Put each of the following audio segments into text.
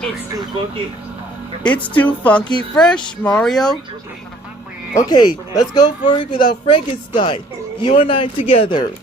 It's too funky. It's too funky fresh, Mario. Okay, let's go for it without Frankenstein. You and I together.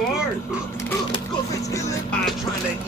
Hard. I'm trying to eat,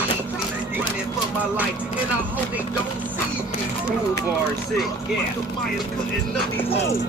running for my life, and I hope they don't see me. Ooh, bar sick, yeah. The fire's cutting up me hole.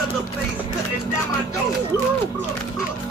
Another face cutting down my door.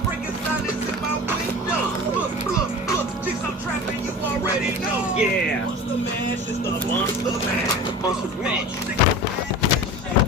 Frankenstein is in my window. Jigsaw trapping, you already know. Yeah. Monster Mash is the Monster Mash. Monster Mash. Shake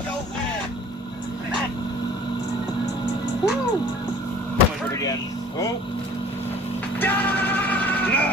your ass. Woo! Hurt again. Oh. No!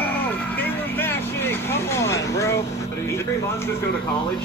They were mashing it! Come on, bro! Did 3 monsters go to college?